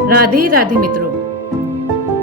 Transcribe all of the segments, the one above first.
राधे राधे मित्रों,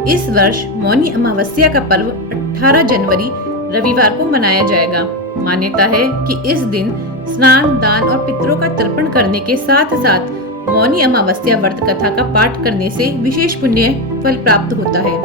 इस वर्ष मौनी अमावस्या का पर्व 18 जनवरी रविवार को मनाया जाएगा। मान्यता है कि इस दिन स्नान, दान और पितरों का तर्पण करने के साथ साथ मौनी अमावस्या व्रत कथा का पाठ करने से विशेष पुण्य फल प्राप्त होता है।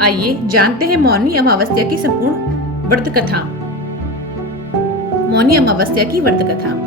आइए जानते हैं मौनी अमावस्या की संपूर्ण व्रत कथा। मौनी अमावस्या की व्रत कथा।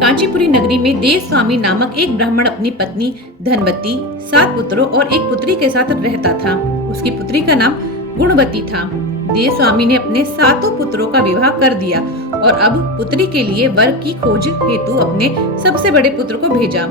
कांचीपुरी नगरी में देव स्वामी नामक एक ब्राह्मण अपनी पत्नी धनवती, 7 पुत्रों और एक पुत्री के साथ रहता था। उसकी पुत्री का नाम गुणवती था। देव स्वामी ने अपने 7 पुत्रों का विवाह कर दिया और अब पुत्री के लिए वर की खोज हेतु अपने सबसे बड़े पुत्र को भेजा।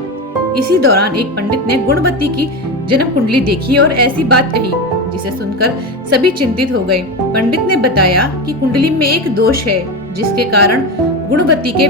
इसी दौरान एक पंडित ने गुणवती की जन्म कुंडली देखी और ऐसी बात कही जिसे सुनकर सभी चिंतित हो गए। पंडित ने बताया कि कुंडली में एक दोष है जिसके कारण गुणवती के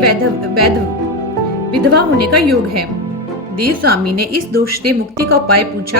विधवा होने का योग है। देव स्वामी ने इस दोष से मुक्ति का उपाय पूछा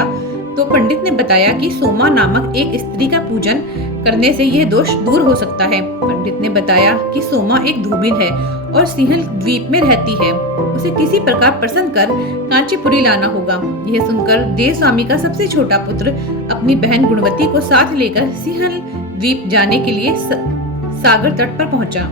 तो पंडित ने बताया कि सोमा नामक एक स्त्री का पूजन करने से यह दोष दूर हो सकता है। पंडित ने बताया कि सोमा एक धूमिल है और सिंहल द्वीप में रहती है। उसे किसी प्रकार प्रसन्न कर कांचीपुरी लाना होगा। यह सुनकर देव स्वामी का सबसे छोटा पुत्र अपनी बहन गुणवती को साथ लेकर सिंहल द्वीप जाने के लिए सागर तट पर पहुंचा।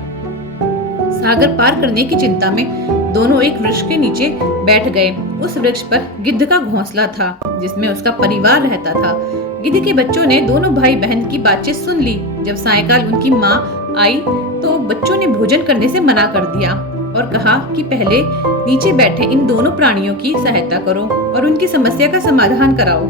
सागर पार करने की चिंता में दोनों एक वृक्ष के नीचे बैठ गए। उस वृक्ष पर गिद्ध का घोंसला था जिसमें उसका परिवार रहता था। गिद्ध के बच्चों ने दोनों भाई बहन की बातचीत सुन ली। जब सायंकाल उनकी माँ आई तो बच्चों ने भोजन करने से मना कर दिया और कहा कि पहले नीचे बैठे इन दोनों प्राणियों की सहायता करो और उनकी समस्या का समाधान कराओ।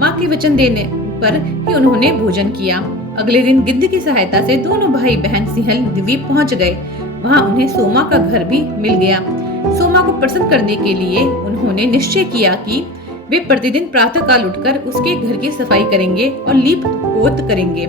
माँ के वचन देने पर ही उन्होंने भोजन किया। अगले दिन गिद्ध की सहायता से दोनों भाई बहन सिंहल द्वीप पहुंच गए। वहां उन्हें सोमा का घर भी मिल गया। सोमा को प्रसन्न करने के लिए उन्होंने निश्चय किया कि वे प्रतिदिन प्रातःकाल उठकर उसके घर की सफाई करेंगे और लीप पोत करेंगे।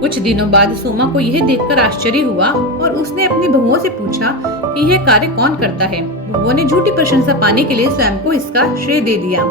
कुछ दिनों बाद सोमा को यह देखकर आश्चर्य हुआ और उसने अपनी बहुओं से पूछा कि यह कार्य कौन करता है। बहुओं ने झूठी प्रशंसा पाने के लिए स्वयं को इसका श्रेय दे दिया,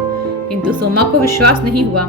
किंतु सोमा को विश्वास नहीं हुआ।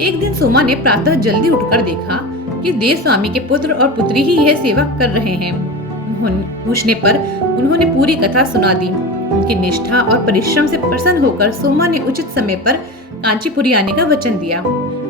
एक दिन सोमा ने प्रातः जल्दी उठकर देखा कि देव स्वामी के पुत्र और पुत्री ही यह सेवा कर रहे हैं। पूछने पर उन्होंने पूरी कथा सुना दी। उनकी निष्ठा और परिश्रम से प्रसन्न होकर सोमा ने उचित समय पर कांचीपुरी आने का वचन दिया।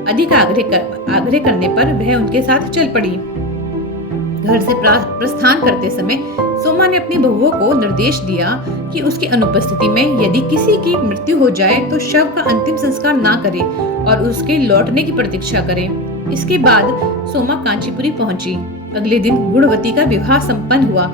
अधिक आग्रह करने पर वह उनके साथ चल पड़ी। घर से प्रस्थान करते समय सोमा ने अपनी बहुओं को निर्देश दिया कि उसकी अनुपस्थिति में यदि किसी की मृत्यु हो जाए तो शव का अंतिम संस्कार ना करे और उसके लौटने की प्रतीक्षा करे। इसके बाद सोमा कांचीपुरी पहुंची। अगले दिन गुणवती का विवाह संपन्न हुआ,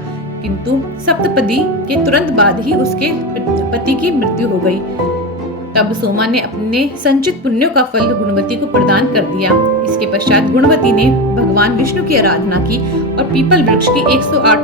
किंतु सप्तपदी के तुरंत बाद ही उसके पति की मृत्यु हो गई। तब सोमा ने अपने संचित पुण्यों का फल गुणवती को प्रदान कर दिया। इसके पश्चात गुणवती ने भगवान विष्णु की आराधना की और पीपल वृक्ष की 108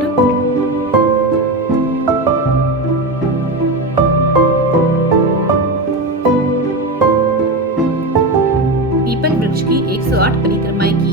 परिक्रमाएं की।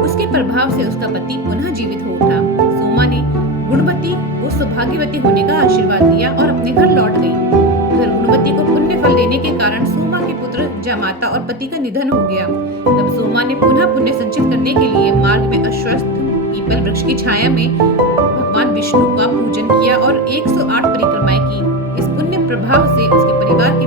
उसके प्रभाव से उसका पति पुनः जीवित हो उठा। सोमा ने गुणवती को सौभाग्यवती होने का आशीर्वाद दिया और अपने घर लौट गई। उधर गुणवती को पुण्य फल देने के कारण सोमा के पुत्र जामाता और पति का निधन हो गया। तब सोमा ने पुनः पुण्य संचित करने के लिए मार्ग में अश्वत्थ पीपल वृक्ष की छाया में भगवान विष्णु का पूजन किया और 108 परिक्रमाएं की। इस पुण्य प्रभाव से उसके परिवार के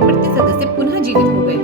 मृत सदस्य पुनः जीवित हो गए।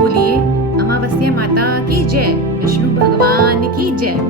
बोलिए अमावस्या माता की जय, विष्णु भगवान की जय।